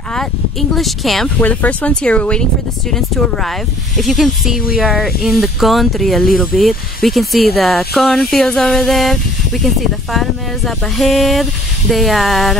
We're at English camp. We're the first ones here. We're waiting for the students to arrive. If you can see, we are in the country a little bit. We can see the cornfields over there. We can see the farmers up ahead. They are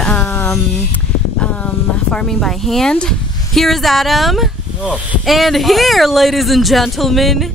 farming by hand. Here is Adam. Oh. And here, ladies and gentlemen,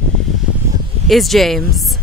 is James.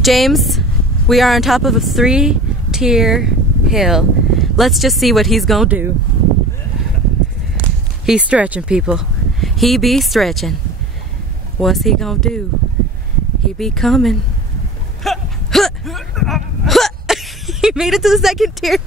James, we are on top of a 3-tier hill. Let's just see what he's gonna do. He's stretching, people. He be stretching. What's he gonna do? He be coming. He made it to the 2nd tier.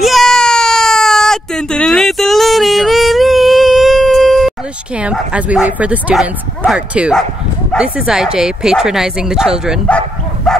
Yeah! English camp as we wait for the students, part 2. This is IJ patronizing the children.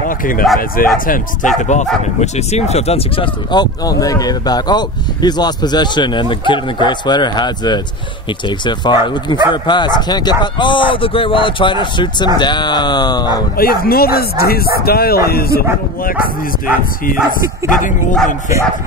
Mocking them as they attempt to take the ball from him, which they seem to have done successfully. Oh, and they gave it back. Oh, he's lost possession, and the kid in the gray sweater has it. He takes it far, looking for a pass. Can't get past. Oh, the gray Walla trying to shoot him down. I have noticed his style is a little lax these days. He is getting old and fat.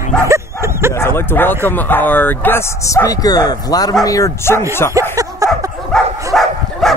Yes, I'd like to welcome our guest speaker, Vladimir Chinchuk.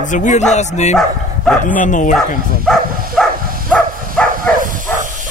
It's a weird last name. I do not know where it came from.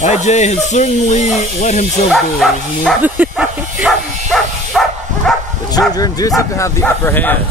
IJ has certainly let himself go, isn't he? The children do seem to have the upper hand.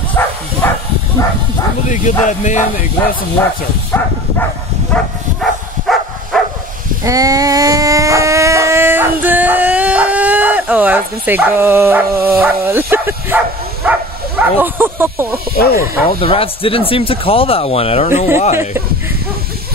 Somebody give that man a glass of water. And oh, I was gonna say goal. Oh, the refs didn't seem to call that one. I don't know why.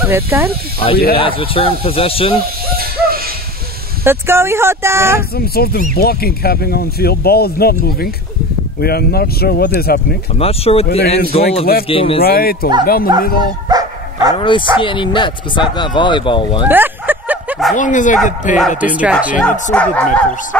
Red card? IJ has returned possession. Let's go, Ihota! There's some sort of blocking happening on field. Ball is not moving. We are not sure what is happening. I'm not sure what the end goal of this game is. Left or right or down the middle. I don't really see any nets besides that volleyball one. As long as I get paid at the end of the day, that's all that matters.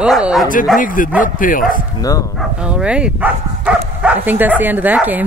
Oh. The technique did not pay off. No. All right. I think that's the end of that game.